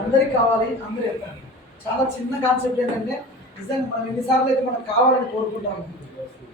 అందరికి కావాలి, అందరూ వెళ్తారు. చాలా చిన్న కాన్సెప్ట్ ఏంటంటే నిజంగా మనం ఎన్నిసార్లు అయితే మనకు కావాలని కోరుకుంటాము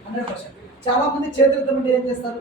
100%. చాలా మంది చేతులతో ఉంటే ఏం చేస్తారు,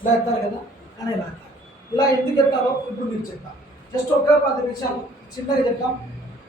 ఇలా ఎత్తారు కదా, కానీ ఇలా ఎత్తారు. ఇలా ఎందుకు ఎత్తారో ఇప్పుడు మీకు చెప్తాం. జస్ట్ ఒక 10 నిమిషాలు చిన్నగా చెప్తాం.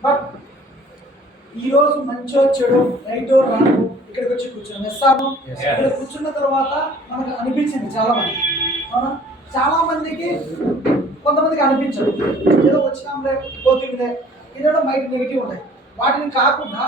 బట్ ఈరోజు మంచో చెడు రైటో రాను ఇక్కడికి వచ్చి కూర్చున్నాం. వేస్తాము. ఇక్కడ కూర్చున్న తర్వాత మనకు అనిపించింది చాలా మంది, అవునా? చాలా మందికి కొంతమందికి అనిపించదు, ఏదో వచ్చినాంలే పోతుందిలే, ఏదో మైండ్ నెగిటివ్ ఉన్నాయి. వాటిని కాకుండా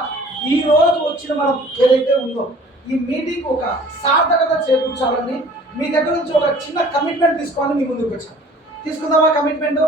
ఈ రోజు వచ్చిన మనం ఏదైతే ఉందో ఈ మీటింగ్ ఒక సార్థకత చేకూర్చాలని మీ దగ్గర నుంచి ఒక చిన్న కమిట్మెంట్ తీసుకోవాలని మీ ముందుకు వచ్చాను. తీసుకుందామా కమిట్మెంట్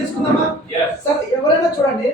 తీసుకుందామా? సార్ ఎవరైనా చూడండి,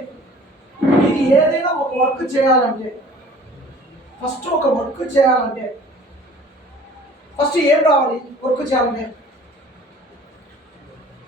ఇది ఏదైనా ఒక వర్క్ చేయాలంటే ఫస్ట్ ఏం రావాలి? వర్క్ చేయాలంటే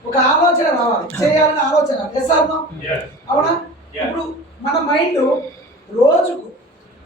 ఒక ఆలోచన రావాలి, చేయాలని ఆలోచన. అవునా? ఇప్పుడు మన మైండ్ రోజుకు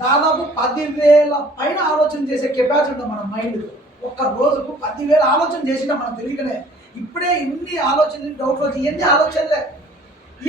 దాదాపు 10,000 పైన ఆలోచన చేసే కెపాసిటీ ఉంది మన మైండ్. ఒక్క రోజుకు 10,000 ఆలోచన చేసినా మనం తెలియకనే ఇప్పుడే ఇన్ని ఆలోచనలు, డౌట్లు వచ్చి ఎన్ని ఆలోచనలే.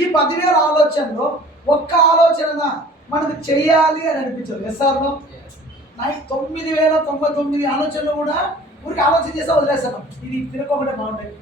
ఈ 10,000 ఆలోచనలో ఒక్క ఆలోచన మనకు చెయ్యాలి అని అనిపించదు. ఎస్ఆర్లో 9,099 ఆలోచనలు కూడా ఊరికి ఆలోచన చేస్తే వదిలేస్తాను. ఇది తినకోకుండా బాగుంటాయి,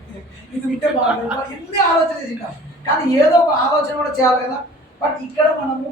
ఇది ఉంటే బాగుంటుంది, ఎన్ని ఆలోచన చేసినాం. కానీ ఏదో ఒక ఆలోచన కూడా చేయాలి కదా. బట్ ఇక్కడ మనము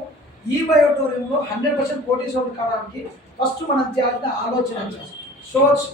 ఈ బయోటోరియంలో 100% కోటీశ్వరుడు కావడానికి ఫస్ట్ మనం చేయాల్సిన ఆలోచన, సోచ్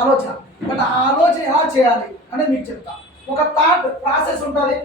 ఆలోచన. బట్ ఆ ఆలోచన ఎలా చేయాలి అనేది మీకు చెప్తా. ఒక థాట్ ప్రాసెస్ ఉంటుంది.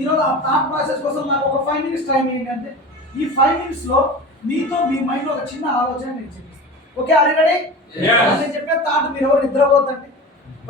ఈరోజు ఆ థాట్ ప్రాసెస్ కోసం నాకు ఒక 5 minutes టైం ఏంటంటే ఈ 5 minutesలో మీతో మీ మైండ్ ఒక చిన్న ఆలోచన నేను చెప్పిస్తాను. ఓకే, ఆల్రెడీ నేను చెప్పే థాట్ మీరు ఎవరు నిద్రపోతండి,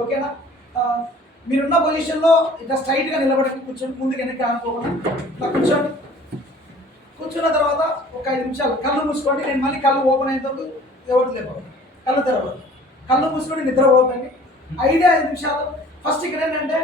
ఓకేనా? మీరున్న పొజిషన్లో ఇట్లా స్ట్రైట్గా నిలబడి కూర్చొని ముందుకు వెనక్కి అనుకోకుండా ఇట్లా కూర్చోండి. కూర్చున్న తర్వాత ఒక 5 నిమిషాలు కళ్ళు మూసుకోండి. నేను మళ్ళీ కళ్ళు ఓపెన్ అయినందుకు ఎవరు లేకపోతే కళ్ళు తెరవద్దు, కళ్ళు మూసుకొని నిద్రపోతండి. 5 నిమిషాలు. ఫస్ట్ ఇక్కడ ఏంటంటే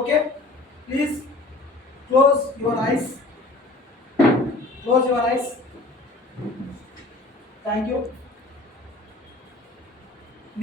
okay, please close your eyes. Thank you.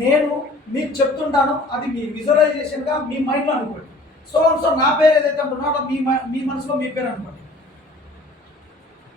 నేను మీకు చెప్తుంటాను, అది మీ విజువలైజేషన్గా మీ మైండ్లో అనుకోండి. సో నా పేరు ఏదైతే అంటున్నారో మీ మనసులో మీ పేరు అనుకోండి.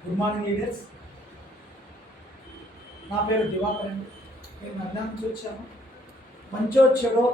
గుడ్ మార్నింగ్ లీడర్స్, నా పేరు దివాకర్ అండి. నేను మధ్యాహ్నం నుంచి వచ్చాను. మంచో చెడో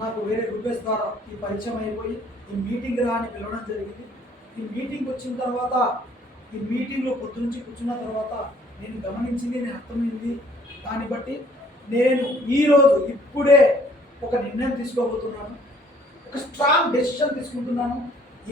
నాకు వేరే గ్రూపేస్ ద్వారా ఈ పరిచయం అయిపోయి ఈ మీటింగ్ అని పిలవడం జరిగింది. ఈ మీటింగ్ వచ్చిన తర్వాత, ఈ మీటింగ్లో పొద్దు నుంచి కూర్చున్న తర్వాత నేను గమనించింది, నేను అర్థమైంది. దాన్ని బట్టి నేను ఈరోజు ఇప్పుడే ఒక నిర్ణయం తీసుకోబోతున్నాను. ఒక స్ట్రాంగ్ డెసిషన్ తీసుకుంటున్నాను.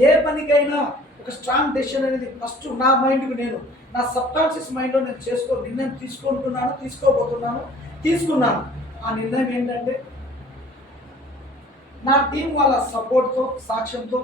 ఏ పనికైనా ఒక స్ట్రాంగ్ డెసిషన్ అనేది ఫస్ట్ నా మైండ్కి, నేను నా సబ్కాన్షియస్ మైండ్లో నేను నిర్ణయం తీసుకున్నాను. ఆ నిర్ణయం ఏంటంటే నా టీం వాళ్ళ సపోర్ట్తో, సాక్ష్యంతో,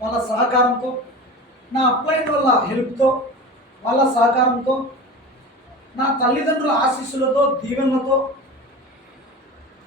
వాళ్ళ సహకారంతో, నా అప్లైన్ వాళ్ళ హెల్ప్తో, వాళ్ళ సహకారంతో, నా తల్లిదండ్రుల ఆశీస్సులతో, దీవెనలతో,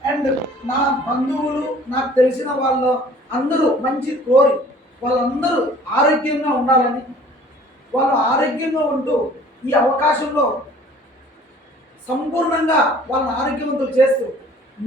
అండ్ నా బంధువులు, నాకు తెలిసిన వాళ్ళు అందరూ మంచి కోరి వాళ్ళందరూ ఆరోగ్యంగా ఉండాలని, వాళ్ళు ఆరోగ్యంగా ఉంటూ ఈ అవకాశంలో సంపూర్ణంగా వాళ్ళని ఆరోగ్యవంతులు చేస్తూ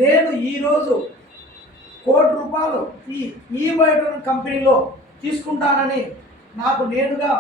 నేను ఈరోజు ₹1,00,00,000 ఈ బయోటోరియం కంపెనీలో తీసుకుంటానని నాకు నేనుగా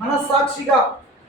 మనస్సాక్షిగా,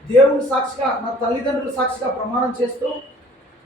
దేవుని సాక్షిగా, నా తల్లిదండ్రుల సాక్షిగా ప్రమాణం చేస్తూ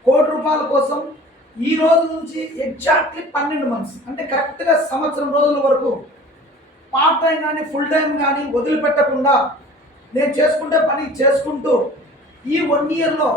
₹1,00,00,000 కోసం ఈ రోజు నుంచి ఎగ్జాక్ట్లీ 12 months అంటే కరెక్ట్గా సంవత్సరం రోజుల వరకు పార్ట్ టైం కానీ ఫుల్ టైం కానీ వదిలిపెట్టకుండా నేను చేసుకుంటే పని చేసుకుంటూ ఈ 1 yearలో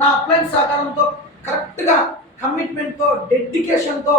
నా అప్లైన్ సహకారంతో కరెక్ట్గా కమిట్మెంట్తో, డెడికేషన్తో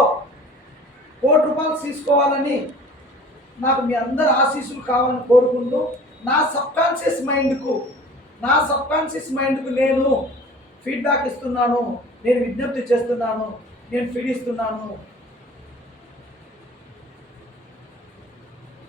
₹1,00,00,000 తీసుకోవాలని నాకు మీ అందరి ఆశీస్సులు కావాలని కోరుకుంటూ నా సబ్కాన్షియస్ మైండ్కు నేను ఫీడ్బ్యాక్ ఇస్తున్నాను, నేను విజ్ఞప్తి చేస్తున్నాను, నేను ఫీడ్ ఇస్తున్నాను.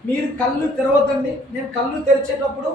మీరు కళ్ళు తెరవద్దండి. నేను కళ్ళు తెరిచేటప్పుడు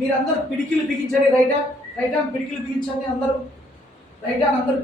మీరందరూ పిడికిలు బిగించండి. రైట్ హ్యాండ్ పిడికిలు బిగించండి. అందరూ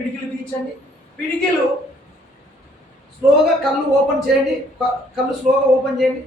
పిడికిలు బిగించండి. పిడికిలు స్లోగా కళ్ళు ఓపెన్ చేయండి.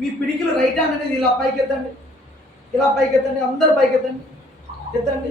మీ పిడికిలు రైట్ హ్యాండ్ అనేది ఇలా పైకి ఎత్తండి. అందరూ పైకి ఎత్తండి.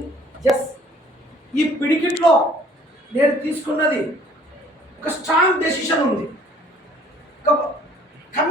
ఎస్, ఈ పిడికిట్లో నేను తీసుకున్నది ఒక స్ట్రాంగ్ డెసిషన్ ఉంది, ఒక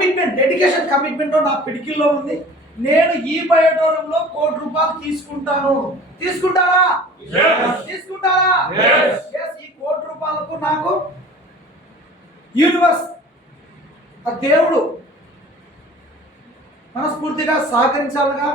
కమిట్మెంట్, డెడికేషన్, కమిట్మెంట్ నా పిడికిల్లో ఉంది. నేను ఈ బయోటోరంలో ₹1,00,00,000 తీసుకుంటాను. తీసుకుంటారా? తీసుకుంటారా? ఈ ₹1,00,00,000 నాకు యూనివర్స్, ఆ దేవుడు మనస్ఫూర్తిగా సహకరించాలిగా,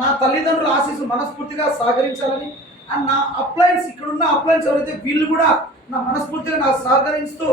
నా తల్లిదండ్రుల ఆశీస్సులు మనస్ఫూర్తిగా సహకరించాలని, అండ్ నా అప్లయన్స్, ఇక్కడున్న అప్లయన్స్ ఎవరైతే వీళ్ళు కూడా నా మనస్ఫూర్తిగా నాకు సహకరిస్తూ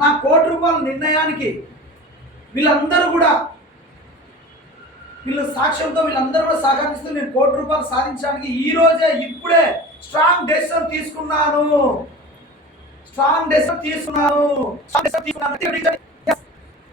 నా ₹1,00,00,000 నిర్ణయానికి వీళ్ళందరూ కూడా వీళ్ళ సాక్ష్యంతో వీళ్ళందరూ కూడా సహకరిస్తూ నేను ₹1,00,00,000 సాధించడానికి ఈ రోజే ఇప్పుడే స్ట్రాంగ్ డెసిషన్ తీసుకున్నాను.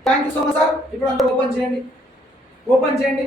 Thank you so much sir. ఇప్పుడు అందరూ ఓపెన్ చేయండి.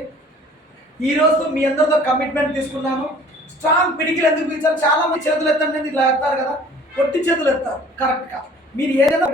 ఈ రోజు మీ అందరితో కమిట్మెంట్ తీసుకున్నాను. స్ట్రాంగ్ పిడికిలు ఎందుకు పిలిచారు? చాలా మంది చేతులు ఎత్తండి, ఇలా ఎత్తారు కదా, కొట్టి చేతులు ఎత్తారు. కరెక్ట్గా మీరు ఏదైనా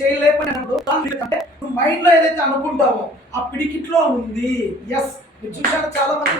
చేయలేకపోయినప్పుడు అంటే నువ్వు మైండ్లో ఏదైతే అనుకుంటావో ఆ పిడికిట్లో ఉంది. ఎస్, మీరు చూసారు చాలా మంది.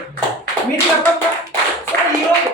మీరు చెప్పండి సార్, ఈరోజు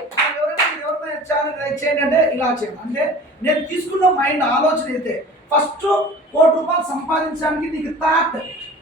ఎవరైనా ఛాలెంజ్ చేయండి అంటే ఇలా చేయండి. అంటే నేను తీసుకున్న మైండ్ ఆలోచన అయితే ఫస్ట్ ₹1,00,00,000 సంపాదించడానికి నీకు థాట్,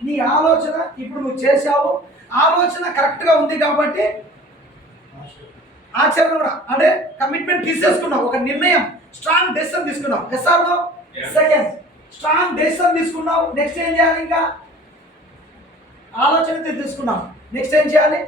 నీ ఆలోచన ఇప్పుడు నువ్వు చేసావు, ఆలోచన కరెక్ట్గా ఉంది కాబట్టి ఆచరణ కూడా అంటే కమిట్మెంట్ తీసేసుకున్నావు, ఒక నిర్ణయం, స్ట్రాంగ్ డెసిషన్ తీసుకున్నావు. Yes or no? Second, strong decision తీసుకున్నావు. నెక్స్ట్ ఏం చేయాలి? ఇంకా ఆలోచన తీసుకున్నావు. నెక్స్ట్ ఏం చేయాలి?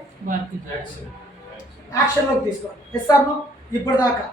యాక్షన్లోకి తీసుకోవాలి. Yes or no? ఇప్పటిదాకా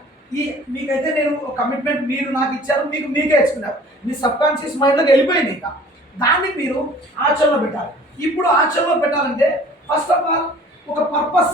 మీకైతే నేను కమిట్మెంట్ మీరు నాకు ఇచ్చారు, మీకే ఇచ్చుకున్నారు. మీ సబ్ కాన్షియస్ మైండ్లోకి వెళ్ళిపోయింది. ఇంకా దాన్ని మీరు ఆచరణలో పెట్టాలి. ఇప్పుడు ఆచరణలో పెట్టాలంటే ఫస్ట్ ఆఫ్ ఆల్ ఒక పర్పస్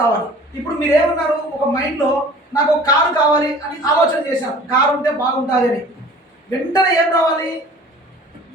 కావాలి. ఇప్పుడు మీరు ఏమన్నారు? ఒక మైండ్లో నాకు ఒక కారు కావాలి అని ఆలోచన చేశారు, కారు ఉంటే బాగుంటుంది అని. వెంటనే ఏం రావాలి?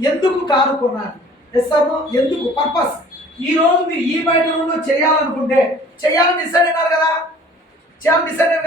ఎందుకు కారు కొనాలి? Yes or no? ఎందుకు? పర్పస్. ఈరోజు మీరు ఈ బయట రూమ్లో చేయాలనుకుంటే చేయాలని డిసైడ్ అయినారు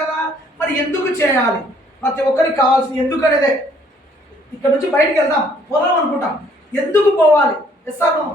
కదా, మరి ఎందుకు చేయాలి? ప్రతి ఒక్కరికి కావాల్సింది ఎందుకు అనేదే. ఇక్కడ నుంచి బయటికి వెళ్దాం, పోదాం అనుకుంటాం. ఎందుకు పోవాలి? Yes or no?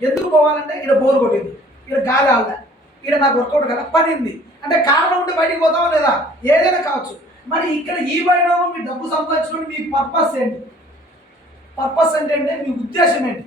ఎందుకు పోవాలంటే ఇక్కడ బోర్ కొట్టింది, ఇక్కడ గాలి ఆడలే, ఇక్కడ నాకు వర్కౌట్ కదా, పనింది అంటే కారణం ఉంటే బయటికి పోతామా లేదా? ఏదైనా కావచ్చు. మరి ఇక్కడ ఈ బయట మీ డబ్బు సంపాదించుకోండి. మీ పర్పస్ ఏంటి? పర్పస్ ఏంటంటే మీ ఉద్దేశం ఏంటి?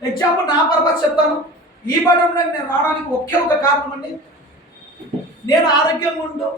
ఎగ్జాంపుల్ నా పర్పస్ చెప్తాను. ఈ బయటంలో నేను రావడానికి ఒకే ఒక కారణం అండి. నేను ఆరోగ్యంగా ఉంటూ,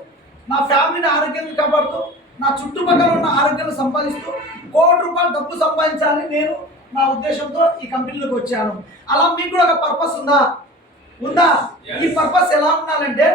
నా ఫ్యామిలీని ఆరోగ్యంగా కాపాడుతూ, నా చుట్టుపక్కల ఉన్న ఆరోగ్యాన్ని సంపాదిస్తూ ₹1,00,00,000 డబ్బు సంపాదించాలని నేను నా ఉద్దేశంతో ఈ కంపెనీలోకి వచ్చాను. అలా మీకు కూడా ఒక పర్పస్ ఉందా? ఈ పర్పస్ ఎలా ఉండాలంటే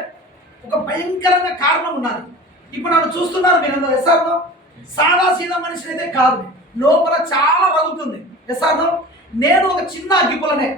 ఒక భయంకరంగా కారణం ఉన్నది. ఇప్పుడు నన్ను చూస్తున్నారు మీరు. Yes or no? సాదా సీదా మనిషిని అయితే కాదు, లోపల చాలా రగుతుంది. Yes or no? నేను ఒక చిన్న అగ్గిపుల్లనే,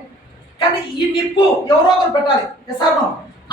కానీ ఈ నిప్పు ఎవరో ఒకరు పెట్టాలి. Yes or no?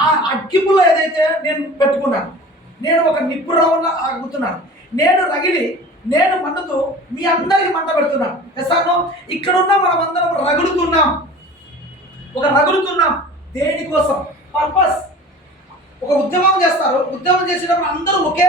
ఆ అగ్గిపుల్ల ఏదైతే నేను పెట్టుకున్నాను, నేను ఒక నిప్పు రవ్వలా అగ్గుతున్నాను. నేను రగిలి, నేను మండుతూ మీ అందరికీ మంట పెడుతున్నాను. Yes or no? ఇక్కడున్న మనమందరం రగులుతున్నాం. దేనికోసం? పర్పస్. ఒక ఉద్యమం చేస్తారు, ఉద్యమం చేసేటప్పుడు అందరూ ఒకే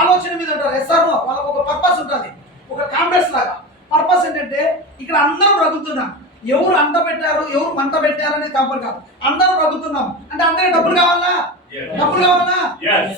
ఆలోచన మీద ఉంటారు. Yes or no? వాళ్ళకు ఒక పర్పస్ ఉంటుంది, ఒక కాంప్లెక్స్ లాగా. పర్పస్ ఏంటంటే ఇక్కడ అందరం రగులుతున్నాం. ఎవరు అంట పెట్టారు, ఎవరు మంట పెట్టారు అనేది కాంపర్ కాదు, అందరం రగులుతున్నాం. అంటే అందరికి డబ్బులు కావాలా?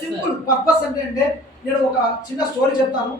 సింపుల్. పర్పస్ అంటే నేను ఒక చిన్న స్టోరీ చెప్తాను.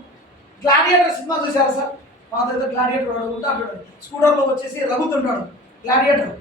గ్లాడియేటర్ సినిమా చూసారా సార్? ఫాదర్ ఏదో గ్లాడియేటర్ ఉంటాడు, స్కూటర్లో వచ్చేసి రగుతుంటాడు గ్లాడియేటర్.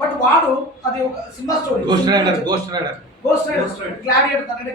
బట్ వాడు అది ఒక cinema story, Ghost Rider. Gladiator అంటే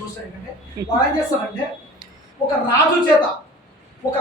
గోస్ట్ రైడర్ అంటే వాడు ఏం చేస్తాడంటే ఒక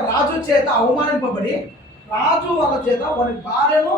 రాజు చేత అవమానింపబడి, రాజు వాళ్ళ చేత వాడి భార్యను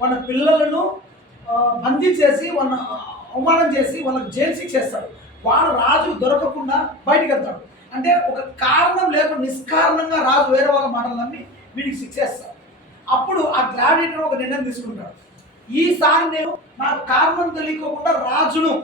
వాళ్ళ పిల్లలను బంధించేసి వాళ్ళ అవమానం చేసి వాళ్ళకి జైలు శిక్ష చేస్తాడు. వాడు రాజు దొరకకుండా బయటికి వెళ్తాడు. అంటే ఒక కారణం లేకుండా నిష్కారణంగా రాజు వేరే వాళ్ళ మాటలు నమ్మి వీడికి శిక్ష చేస్తాడు. అప్పుడు ఆ గ్లాడియేటర్ ఒక నిర్ణయం తీసుకుంటాడు. ఈసారి నేను నాకు కారణం తెలియకోకుండా రాజును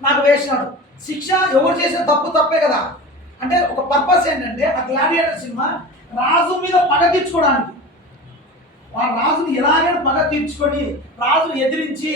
నాకు వేసినాడు. శిక్ష ఎవరు చేసిన తప్పే కదా. అంటే ఒక పర్పస్ ఏంటంటే ఆ గ్లాడియేటర్ సినిమా రాజు మీద పగ తీర్చుకోవడానికి, ఆ రాజుని ఎలాగైనా పగ తీర్చుకొని రాజును ఎదిరించి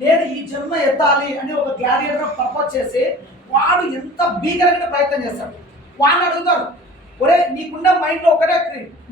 నేను ఈ జన్మ ఎత్తాలి అని ఒక గ్లాడియేటర్ పర్పస్ చేసి వాడు ఎంత భీకరమైన ప్రయత్నం చేస్తాడు. వాడిని అడుగుతాడు, ఒరే నీకున్న మైండ్లో ఒకటే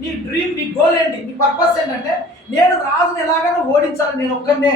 నీ డ్రీమ్, నీ గోల్ ఏంటి, నీ పర్పస్ ఏంటంటే నేను రాజుని ఎలాగైనా ఓడించాలి, నేను ఒక్కనే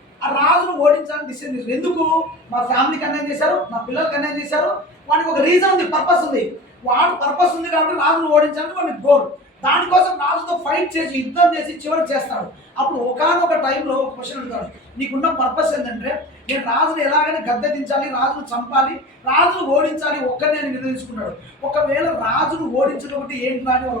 ఆ రాజును ఓడించాలని డిసిషన్ తీసుకు. ఎందుకు? మా ఫ్యామిలీకి అన్యాయం చేశారు, నా పిల్లలకి అన్యాయం చేశారు. వానికి ఒక రీజన్ ఉంది, పర్పస్ ఉంది. వాడు పర్పస్ ఉంది కాబట్టి రాజును ఓడించాలని వాడికి గోల్. దానికోసం రాజుతో ఫైట్ చేసి యుద్ధం చేసి చివరికి చేస్తాడు. అప్పుడు ఒకనొక టైంలో ఒక క్వశ్చన్ అడుగుతాడు, నీకున్న పర్పస్ ఏంటంటే నేను రాజుని ఎలాగైనా గద్దె దించాలి, రాజును చంపాలి, రాజును ఓడించాలి ఒక్కరిని నేను నిర్ణయించుకున్నాడు. ఒకవేళ రాజును ఓడించడం ఒకటి ఏంటి అని ఒక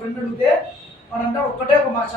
ఫ్రెండ్ అడిగితే వాడు అంటాడు ఒక్కటే ఒక మాట,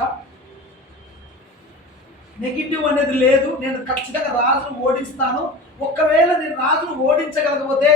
నెగిటివ్ అనేది లేదు, నేను ఖచ్చితంగా రాజును ఓడిస్తాను. ఒకవేళ నేను రాజును ఓడించగలకపోతే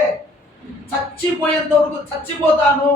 చచ్చిపోయేంత వరకు చచ్చిపోతాను.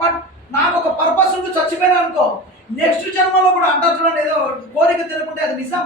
బట్ నాకు ఒక పర్పస్ ఉండి చచ్చిపోయినా అనుకో, నెక్స్ట్ జన్మలో కూడా అంటారు చూడండి, ఏదో కోరిక తినకుంటే అది నిజం,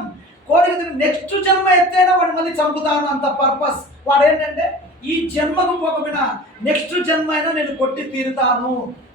కోరిక తిన నెక్స్ట్ జన్మ ఎత్తైనా వాడిని మళ్ళీ చంపుతాను అంత పర్పస్. వాడు ఏంటంటే ఈ జన్మకు పోకపోయినా నెక్స్ట్ జన్మ అయినా నేను కొట్టి తీరుతాను,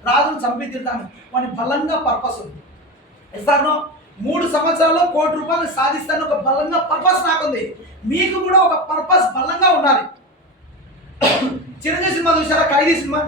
రాజును చంపి తీరుతాను. వాడి బలంగా పర్పస్ ఉంది. ఇస్తాను 3 సంవత్సరాల్లో ₹1 కోటి సాధిస్తాను, ఒక బలంగా పర్పస్ నాకుంది. మీకు కూడా ఒక పర్పస్ బలంగా ఉండాలి. చిరంజీవి సినిమా చూసారా, ఖైదీ సినిమా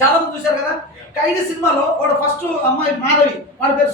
చాలా మంది చూశారు కదా. ఖైదీ సినిమాలో వాడు ఫస్ట్ అమ్మాయి మాధవి, వాడి పేరు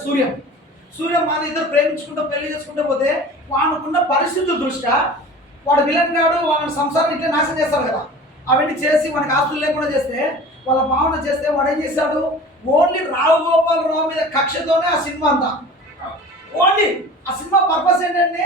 సూర్య మాధవి, ఇద్దరు ప్రేమించుకుంటూ పెళ్లి చేసుకుంటూ పోతే వాడుకున్న పరిస్థితుల దృష్ట్యా వాడు విలన్ గాడు వాళ్ళ సంసారం ఇట్లా నాశనం చేస్తారు కదా. అవన్నీ చేసి మనకు ఆస్తులు లేకుండా చేస్తే, వాళ్ళ భావన చేస్తే వాడు ఏం చేశాడు, ఓన్లీ రావు గోపాలరావు మీద కక్షతోనే ఆ సినిమా అంతా. ఓన్లీ ఆ సినిమా పర్పస్ ఏంటంటే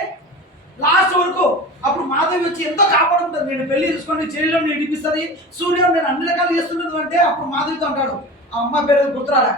లాస్ట్ వరకు అప్పుడు మాధవి వచ్చి ఎంతో కాపాడుకుంటుంది, నేను పెళ్లి చేసుకొని జైల్లో ఇడిపిస్తుంది, సూర్యం నేను అన్ని రకాలు చేస్తున్నది అంటే అప్పుడు మాధవితో అంటాడు, ఆ అమ్మాయి పేరు గుర్తురాలే,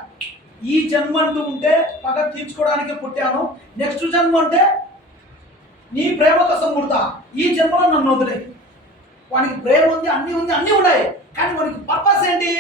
ఈ జన్మ అంటూ ఉంటే పగ తీర్చుకోవడానికి పుట్టాను, నెక్స్ట్ జన్మ అంటే నీ ప్రేమ కోసం పుడతా, ఈ జన్మలో నన్ను వదిలే. వానికి ప్రేమ ఉంది, అన్నీ ఉన్నాయి, కానీ వానికి పర్పస్ ఏంటి,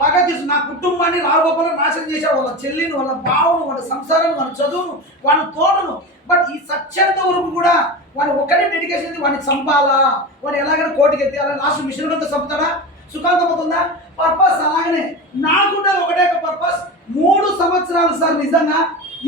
పగ తీసు నా కుటుంబాన్ని రాఘోపాలను నాశనం చేశాడు, వాళ్ళ చెల్లిని, వాళ్ళ బావను, వాళ్ళ సంసారం, వాళ్ళ చదువును, వాళ్ళ తోటను. బట్ ఈ సత్యంత వరకు కూడా వాడు ఒక్కడే డెడికేషన్, వాడిని చంపాలా, వాడు ఎలాగైనా కోర్టుకి ఎత్తి అలా లాస్ట్ మిషన్ అంతా చంపుతాడా, సుఖాంతం అవుతుందా. పర్పస్ అలాగనే నాకున్నది ఒకటే ఒక పర్పస్. 3 సంవత్సరాలు సార్, నిజంగా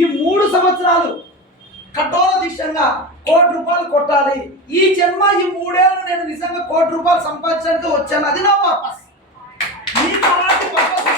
ఈ 3 సంవత్సరాలు కఠోర దిశంగా ₹1 కోటి కొట్టాలి. ఈ జన్మ ఈ 3 ఏళ్ళు నేను నిజంగా ₹1 కోటి సంపాదించడానికి వచ్చాను, అది నా పర్పస్. మీకు అలాంటి పర్పస్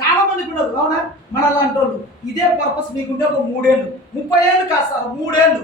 చాలా మందికి ఉండదు అవునా, మన అలాంటి వాళ్ళు. ఇదే పర్పస్ మీకుంటే ఒక 3 ఏళ్ళు 30 ఏళ్ళు కాస్తారు, 3 ఏళ్ళు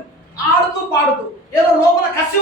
ఆడుతూ పాడుతూ, ఏదో లోపల కసి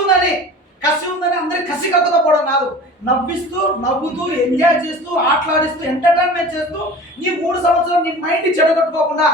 ఉందని అందరికి కసి కక్కుతో పోవడం కాదు, నవ్విస్తూ నవ్వుతూ ఎంజాయ్ చేస్తూ ఆటలాడిస్తూ ఎంటర్టైన్మెంట్ చేస్తూ ఈ 3 సంవత్సరాలు నీ మైండ్ చెడగొట్టుకోకుండా,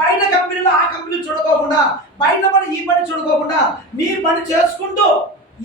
బయట కంపెనీలో ఆ కంపెనీ చూడుకోకుండా, బయట పని ఈ పని చూడుకోకుండా మీ పని చేసుకుంటూ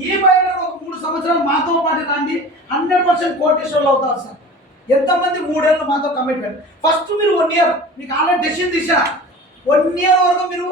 ఈ బయట ఒక 3 సంవత్సరాలు మాతో పాటు రండి, 100% కోటీశ్వరులు అవుతారు సార్. ఎంతమంది 3 ఏళ్ళు మాతో కమిట్మెంట్. ఫస్ట్ మీరు 1 ఇయర్ మీకు ఆల్రెడీ డెసిషన్ తీసా, 1 ఇయర్ వరకు మీరు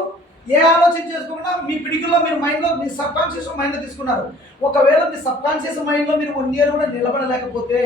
ఏ ఆలోచన చేసుకోకుండా మీ పిడికిలో మీరు మైండ్లో, మీ సబ్ కాన్షియస్ మైండ్లో తీసుకున్నారు. ఒకవేళ మీ సబ్ కాన్షియస్ మైండ్లో మీరు 1 ఇయర్ కూడా నిలబడలేకపోతే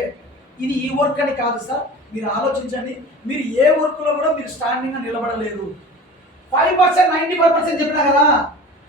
ఇది ఈ వర్క్ అని కాదు సార్. మీరు ఆలోచించండి, మీరు ఏ వర్క్లో కూడా మీరు స్టాండింగ్గా నిలబడలేదు. 5% 95% చెప్పినా కదా,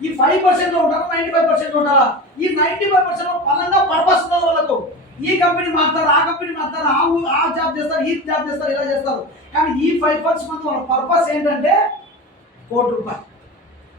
ఈ 5%లో ఉంటారా 95% ఉంటారా, ఈ 95%లో బలంగా పర్పస్ ఉన్న వాళ్ళకు ఈ కంపెనీ మారుతారు, ఆ కంపెనీ మారుతారు, ఆ జాబ్ చేస్తారు, ఈ జాబ్ చేస్తారు, ఇలా చేస్తారు. కానీ ఈ 5% వాళ్ళ పర్పస్ ఏంటంటే ₹1 కోటి.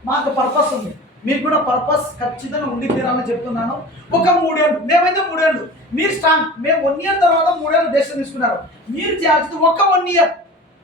మాకు పర్పస్ ఉంది, మీకు కూడా పర్పస్ ఖచ్చితంగా ఉండి తీరాలని చెప్తున్నాను. ఒక 3 ఏళ్ళు, మేమైతే 3 ఏళ్ళు, మీరు స్ట్రాంగ్. మేము 1 ఇయర్ తర్వాత 3 ఏళ్ళు డెసిషన్ తీసుకున్నారు. మీరు చేయాల్సింది ఒక 1 ఇయర్,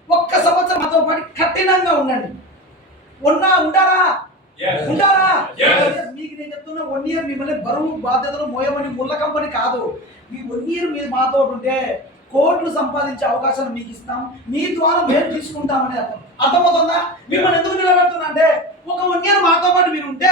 1 సంవత్సరం మాతో పాటు కఠినంగా ఉండండి. ఉంటారా? మీకు నేను చెప్తున్నా, 1 ఇయర్ మిమ్మల్ని బరువు బాధ్యతలు మోయమని ముళ్ళ కంపెనీ కాదు. ఈ 1 ఇయర్ మీరు మాతో ఉంటే కోట్లు సంపాదించే అవకాశాలు మీకు ఇస్తాం, మీ ద్వారా మేము తీసుకుంటామని అర్థమవుతుందా. మిమ్మల్ని ఎందుకు నిలబెడుతున్నా అంటే ఒక 1 ఇయర్ మాతో పాటు మీరు ఉంటే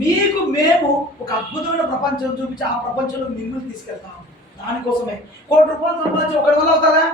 మీకు మేము ఒక అద్భుతమైన ప్రపంచం చూపించి ఆ ప్రపంచంలో మిమ్మల్ని తీసుకెళ్తాం. దానికోసమే ₹1 కోటి సంపాదించి ఒకటి వల్ల అవుతుందా,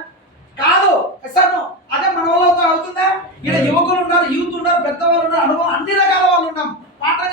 కాదు సార్. అదే మన వల్ల అవుతుందా. ఇక్కడ యువకులు ఉన్నారు, యూత్ ఉన్నారు, పెద్దవాళ్ళు ఉన్నారు, అనుభవం అన్ని రకాల వాళ్ళు ఉన్నాం. పాఠం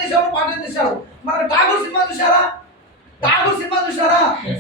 చేశాడు. మన ఠాగూర్ సినిమా చూసారా,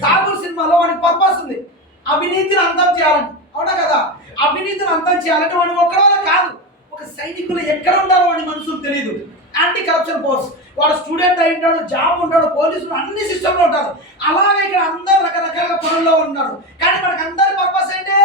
ఠాగూర్ సినిమాలో వాడికి పర్పస్ ఉంది, అవినీతిని అంతం చేయాలని. అవునా కదా, అవినీతిని అంతం చేయాలంటే వాడు ఒక్కడి వల్ల కాదు, ఒక సైనికులు ఎక్కడ ఉండాలో వాడి మనసుకు తెలియదు. యాంటీ కరప్షన్ ఫోర్స్, వాడు స్టూడెంట్ అయి ఉంటాడు, జాబ్ ఉంటాడు, పోలీసులు అన్ని సిస్టంలో ఉంటారు. అలాగే ఇక్కడ అందరు రకరకాల పనుల్లో ఉన్నాడు. కానీ మనకు అందరి పర్పస్ ఏంటి,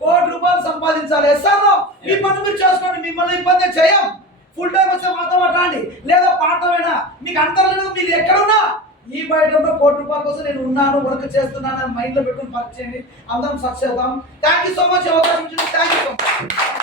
₹1 కోటి సంపాదించాలి. ఎస్ఆర్ఓ మీ పని మీరు చేసుకోండి, మిమ్మల్ని ఇబ్బంది చేయం. ఫుల్ టైం వచ్చే మాతో రండి, లేదా పార్ట్ టైం అయినా మీకు అంతర్లేదు. మీరు ఎక్కడున్నా ఈ బయటలో ₹1 కోటి కోసం నేను ఉన్నాను, వర్క్ చేస్తున్నాను అని మైండ్లో పెట్టుకుని వర్క్ చేయండి. అందరం సక్సెస్ అవుతాం. థ్యాంక్ యూ సో మచ్ అవకాశం ఇచ్చింది. Thank you so much.